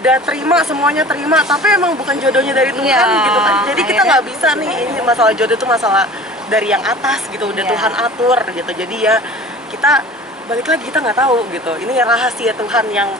udah terima, semuanya terima, tapi emang bukan jodohnya dari Tuhan gitu kan. Jadi kita nggak bisa nih, ini masalah jodoh itu masalah dari yang atas gitu, udah Tuhan atur gitu. Jadi ya kita balik lagi, kita nggak tahu gitu. Ini ya rahasia Tuhan yang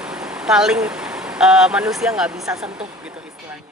paling manusia nggak bisa sentuh gitu istilahnya.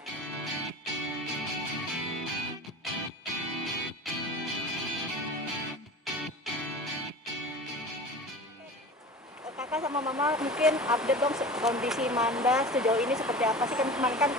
Kakak sama Mama mungkin update dong kondisi Manda sejauh ini seperti apa sih, kan kemarin kan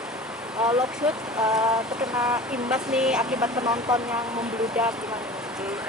Lokshoot terkena imbas nih akibat penonton yang membludak, gimana?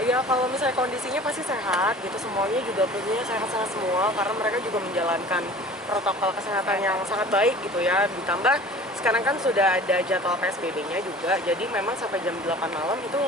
Ya kalau misalnya kondisinya pasti sehat gitu, semuanya juga punya sehat-sehat semua karena mereka juga menjalankan protokol kesehatan yang sangat baik gitu ya. Ditambah sekarang kan sudah ada jadwal PSBB-nya juga, jadi memang sampai jam 8 malam itu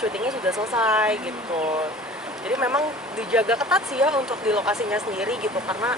syutingnya sudah selesai gitu. Jadi memang dijaga ketat sih ya untuk di lokasinya sendiri gitu, karena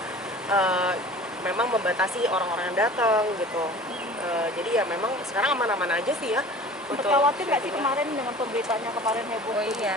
memang membatasi orang-orang yang datang gitu. Jadi ya memang sekarang aman-aman aja sih ya. Khawatir nggak sih kemarin dengan pemberitaannya kemarin heboh? Oh iya,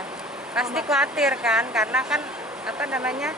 pasti khawatir kan, karena kan apa namanya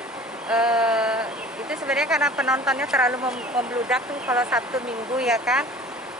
itu sebenarnya karena penontonnya terlalu membludak tuh kalau Sabtu Minggu ya kan.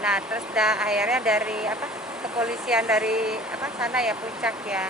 Nah terus akhirnya dari apa kepolisian dari apa sana ya Puncak ya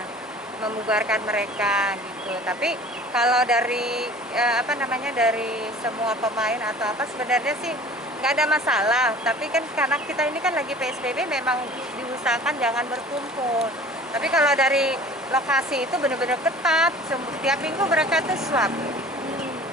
membubarkan mereka gitu. Tapi kalau dari apa namanya dari semua pemain atau apa sebenarnya sih nggak ada masalah. Tapi kan karena kita ini kan lagi PSBB memang diusahakan jangan berkumpul. Tapi kalau dari lokasi itu benar-benar ketat, setiap minggu mereka tuh swab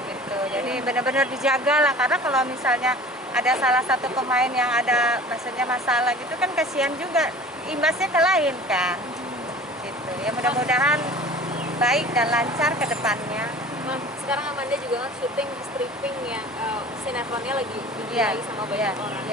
gitu. Jadi benar-benar dijaga lah, karena kalau misalnya ada salah satu pemain yang ada maksudnya masalah gitu kan kasihan juga, imbasnya ke lain kan. Gitu. Ya mudah-mudahan baik dan lancar ke depannya. Sekarang Amanda juga kan syuting stripping ya, sinetronnya lagi dinilai sama banyak orang.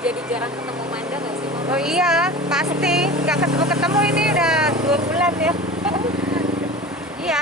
Jadi jarang ketemu Amanda nggak sih, Mama? Oh iya, pasti nggak ketemu ini udah 2 bulan ya. Iya,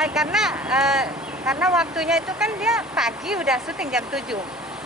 karena waktunya itu kan dia pagi udah syuting jam 7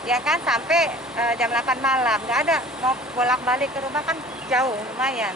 ya kan, sampai jam 8 malam, nggak ada, mau bolak-balik ke rumah kan jauh lumayan.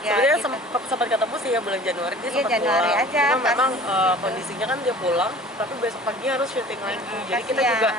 Ya, sebenarnya gitu. sempat ketemu sih ya bulan Januari, dia sempat Januari pulang. aja, Cuma memang kondisinya kan dia pulang, tapi besok paginya harus syuting lagi. Jadi kita juga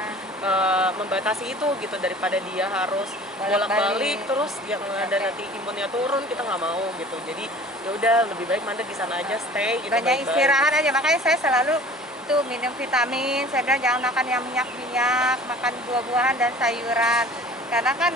membatasi itu gitu, daripada dia harus bolak-balik terus yang ada nanti imunnya turun, kita nggak mau gitu. Jadi ya udah lebih baik Manda di sana aja stay gitu. Banyak istirahat aja, makanya saya selalu tuh minum vitamin. Saya bilang jangan makan yang minyak-minyak, makan buah-buahan dan sayuran. Karena kan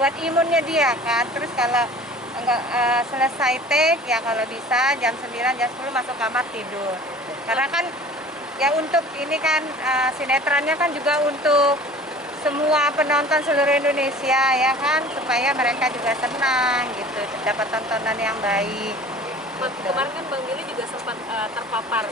buat imunnya dia kan. Terus kalau enggak selesai take ya kalau bisa jam 9 jam 10 masuk kamar tidur. Karena kan ya untuk ini kan sinetronnya kan juga untuk semua penonton seluruh Indonesia ya kan, supaya mereka juga senang gitu, dapat tontonan yang baik. Kemarin kan Bang Billy juga sempat terpapar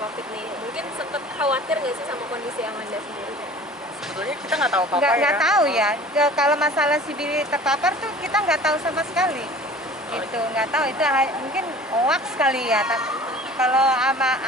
COVID nih. Mungkin sempat khawatir nggak sih sama kondisi Amanda sendiri? Sebetulnya kita nggak tahu apa-apa Nggak tahu ya. Kalau masalah si Billy terpapar tuh kita nggak tahu sama sekali. Gitu, nggak tahu, itu mungkin hoax sekali ya. Kalau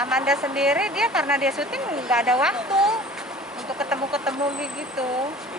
Amanda sendiri, dia karena dia syuting nggak ada waktu untuk ketemu gitu.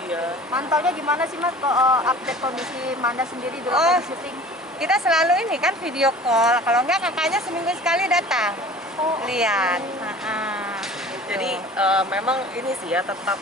Iya. Mantaunya gimana sih Mas update kondisi Manda sendiri di lokasi syuting? Kita selalu ini kan video call, kalau enggak kakaknya seminggu sekali datang lihat. Jadi memang ini sih ya, tetap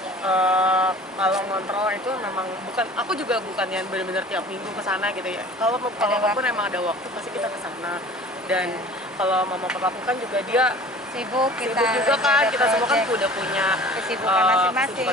kalau ngontrol itu memang bukan, aku juga bukan yang benar-benar tiap minggu ke sana gitu ya. Kalau pun emang ada waktu pasti kita ke sana. Dan kalau mama papaku kan juga dia sibuk juga kan, kita semua kan udah punya kesibukan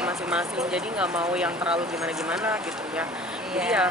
masing-masing. Jadi nggak mau yang terlalu gimana-gimana gitu ya. Jadi ya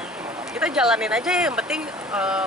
kita jalanin aja, yang penting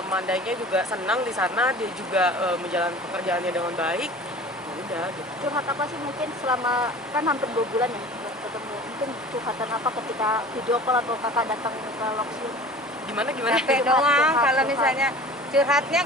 Mandanya juga senang di sana, dia juga menjalani pekerjaannya dengan baik. Udah gitu. Curhat apa sih mungkin selama kan hampir 2 bulan ya ketemu, mungkin curhatan apa ketika video call atau kakak datang ke Lokshoot? Gimana capek doang. Kalau misalnya curhatnya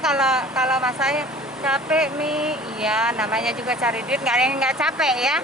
kalau masanya capek nih, iya namanya juga cari duit, nggak ada yang nggak capek ya,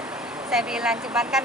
saya bilang. Cuman kan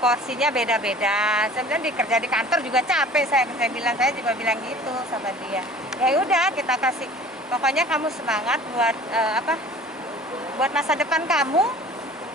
porsinya beda-beda. Sebenarnya kerja di kantor juga capek, saya juga bilang gitu sama dia. Ya udah, kita kasih, pokoknya kamu semangat buat buat masa depan kamu,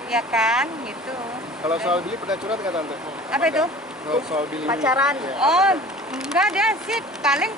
ya kan, gitu. Kalau soal Billy pernah curhat nggak Tante? Apa itu? Kalau soal Billy pacaran? Oh, enggak, dia sih paling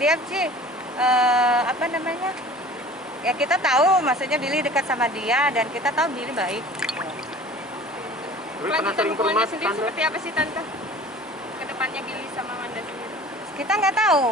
dia sih apa namanya? Ya kita tahu, maksudnya Billy dekat sama dia dan kita tahu Billy baik. Kelanjutan hubungannya sendiri seperti apa sih Tante? Kedepannya Billy sama Amanda sendiri? Kita nggak tahu.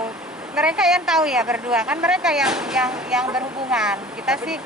Mereka yang tahu ya berdua, kan mereka yang berhubungan. Kita sih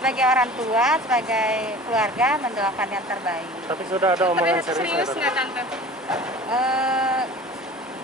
sebagai orang tua, sebagai keluarga mendoakan yang terbaik. Tapi sudah ada omongan Terlihat serius nggak Tante?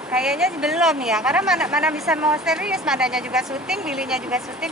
Kayaknya belum ya, karena mana bisa mau serius, Mandanya juga syuting, Billy-nya juga syuting.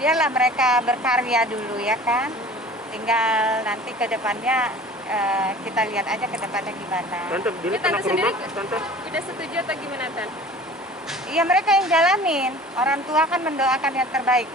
Biarlah mereka berkarya dulu ya kan. Tinggal nanti ke depannya kita lihat aja ke depannya gimana. Tante, Billy Ya, Tante pernah ke rumah, sendiri Tante? udah setuju atau gimana Tante? Iya mereka yang jalanin. Orang tua kan mendoakan yang terbaik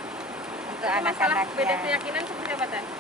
untuk Masalah anak-anaknya. beda keyakinan seperti apa Tante?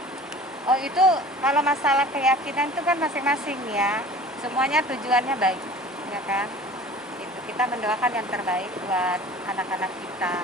Oh itu kalau masalah keyakinan itu kan masing-masing ya. Semuanya tujuannya baik, ya kan? Itu kita mendoakan yang terbaik buat anak-anak kita.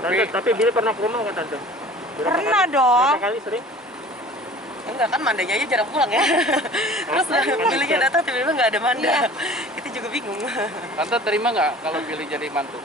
Tante, tapi Billy pernah ke rumah nggak, Tante? Pernah dong. Berapa kali sering? Enggak kan, Mandanya aja jarang pulang ya. Terus Billy-nya datang tiba-tiba nggak ada Manda. Iya. Kita juga bingung. Tante terima nggak kalau Billy jadi mantu?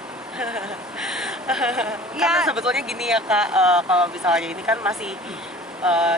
Karena Ya, sebetulnya gini ya Kak, kalau misalnya ini kan masih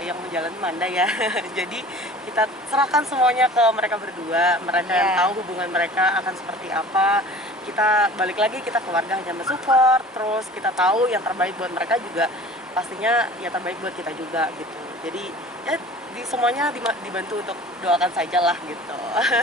yang menjalani Manda ya. Jadi kita serahkan semuanya ke mereka berdua. Mereka yang Iya. tahu hubungan mereka akan seperti apa. Kita balik lagi, kita keluarga hanya mensupport. Terus kita tahu yang terbaik buat mereka juga pastinya ya terbaik buat kita juga gitu. Jadi ya semuanya dibantu untuk doakan saja lah gitu.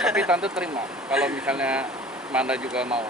Tapi Tante terima kalau misalnya Manda juga mau?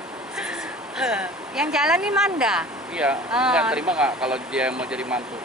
yang jalani Manda. Iya, Ah. nggak terima nggak kalau dia mau jadi mantu?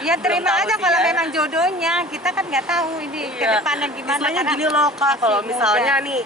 Ya terima tahu aja sih kalau ya. memang jodohnya. Kita kan nggak tahu ini ke Iya. depannya gimana. Istilahnya karena gini loh Kak, kalau masih misalnya muda. nih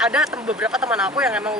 ada beberapa teman aku yang emang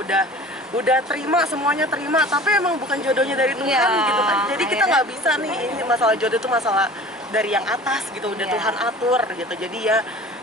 udah terima, semuanya terima, tapi emang bukan jodohnya dari Tuhan Iya, gitu kan. Jadi kita akhirnya- nggak bisa nih, ini masalah jodoh itu masalah dari yang atas gitu, udah Iya. Tuhan atur gitu. Jadi ya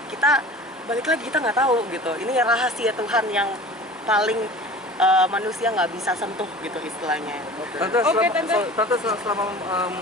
kita balik lagi, kita nggak tahu gitu. Ini rahasia Tuhan yang paling manusia nggak bisa sentuh gitu istilahnya. Tante, Oke, Tante selama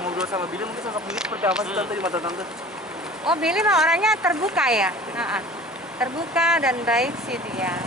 ngobrol sama Billy, mungkin sosok Billy seperti apa sih Tante di mata Tante? Oh Billy mah orangnya terbuka ya. Terbuka dan baik sih dia.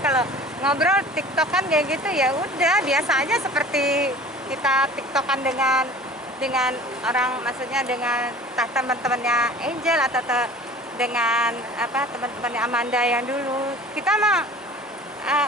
Kalau ngobrol tiktokan kayak gitu ya udah biasa aja seperti kita tiktokan dengan orang, maksudnya dengan teman-temannya Angel atau dengan apa teman-temannya Amanda yang dulu. Kita mah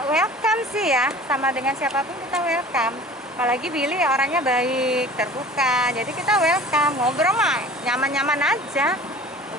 welcome sih ya, sama dengan siapapun kita welcome. Apalagi Billy orangnya baik, terbuka, jadi kita welcome, ngobrol mah nyaman-nyaman aja.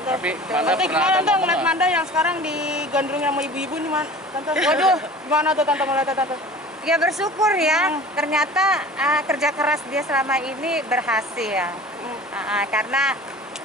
Tapi Manda pernah ada ngomong nggak? Manda yang sekarang digandrungi sama ibu-ibu nih, Tante? Waduh, Gimana tuh Tante melihatnya Tante? ya bersyukur ya, ternyata kerja keras dia selama ini berhasil. Karena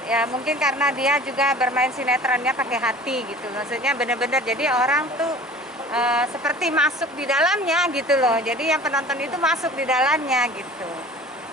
ya mungkin karena dia juga bermain sinetronnya pakai hati gitu, maksudnya bener-bener jadi orang tuh seperti masuk di dalamnya gitu loh, jadi yang penonton itu masuk di dalamnya gitu.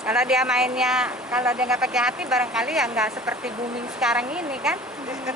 Kalau dia mainnya, kalau dia nggak pakai hati barangkali ya nggak seperti booming sekarang ini kan.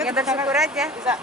Ya bersyukur aja. Bisa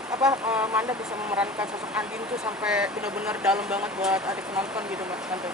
Manda bisa memerankan sosok Andin tuh sampai benar-benar dalam banget buat adik penonton gitu, Mbak Tante.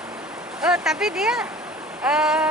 Tapi dia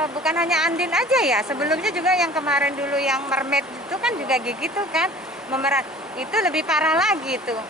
bukan hanya Andin aja ya, sebelumnya juga yang kemarin dulu yang Mermaid itu kan juga gitu kan, memeran itu lebih parah lagi tuh.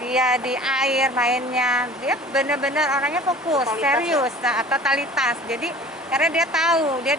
Dia di air mainnya, dia bener-bener orangnya fokus, Totalitas serius, totalitas. Jadi karena dia tahu dia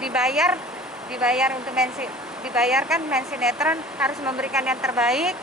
dibayar untuk dibayarkan main sinetron harus memberikan yang terbaik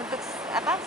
untuk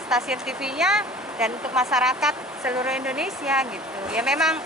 stasiun TV-nya dan untuk masyarakat seluruh Indonesia gitu. Ya memang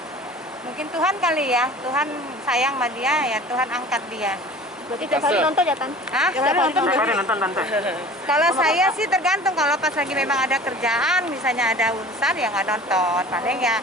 mungkin Tuhan kali ya, Tuhan sayang sama dia, ya Tuhan angkat dia. Berarti tiap hari nonton ya, Tan? Hah? Tiap hari nonton. Berapa kali nonton Tante? Kalau saya sih tergantung, kalau pas lagi memang ada kerjaan, misalnya ada urusan ya nggak nonton, paling ya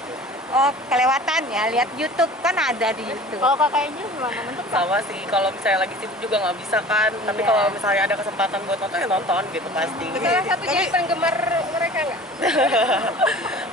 kelewatan ya, lihat YouTube kan ada di YouTube. Kalau kakaknya gimana? Nonton? Sama sih, kalau misalnya lagi sibuk juga nggak bisa kan. Tapi Iya. kalau misalnya ada kesempatan buat nonton ya nonton gitu pasti. Salah satu jadi penggemar mereka nggak?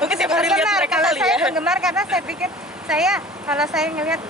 Mungkin tiap hari lihat Penggemar, mereka kalau kali saya ya. penggemar karena saya pikir kalau saya ngelihat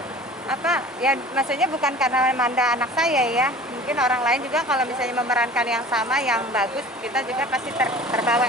ya maksudnya bukan karena Manda anak saya ya, mungkin orang lain juga kalau misalnya memerankan yang sama yang bagus, kita juga pasti terbawa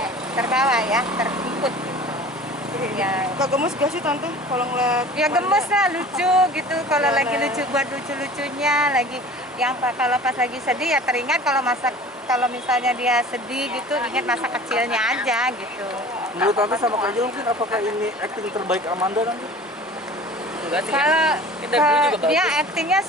ya, terikut ya. Gak gemes gak sih Tante kalau ngeliat? Ya gemes lah, lucu gitu. Kalau lagi lucu buat lucu-lucunya, lagi yang kalau pas lagi sedih ya teringat kalau misalnya dia sedih gitu, ingat masa kecilnya aja gitu. Menurut Tante sama Kak Jel, mungkin apakah ini acting terbaik Amanda nanti? Enggak sih. Kalau Kita dulu juga dia bagus. aktingnya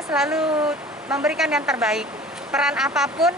selalu memberikan yang terbaik. peran apapun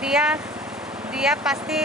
dia pasti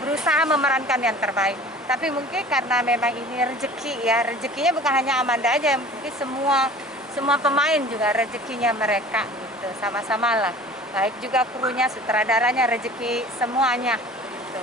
berusaha memerankan yang terbaik. Tapi mungkin karena memang ini rezeki ya, rezekinya bukan hanya Amanda aja, mungkin semua pemain juga rezekinya mereka gitu, sama-sama lah. Baik juga krunya, sutradaranya, rezeki semuanya gitu.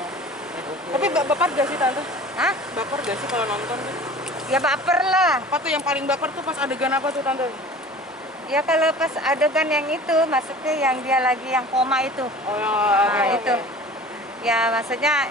Tapi baper gak sih Tante? Hah? Baper gak sih kalau nonton tuh? Ya baper lah. Apa tuh yang paling baper tuh pas adegan apa tuh Tante? Ya kalau pas adegan yang itu, maksudnya yang dia lagi yang koma itu. Oh Nah, oke. itu. Ya maksudnya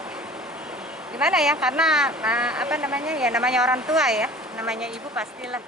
gimana ya, karena apa namanya ya, namanya orang tua ya, namanya ibu pastilah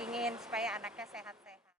ingin supaya anaknya sehat.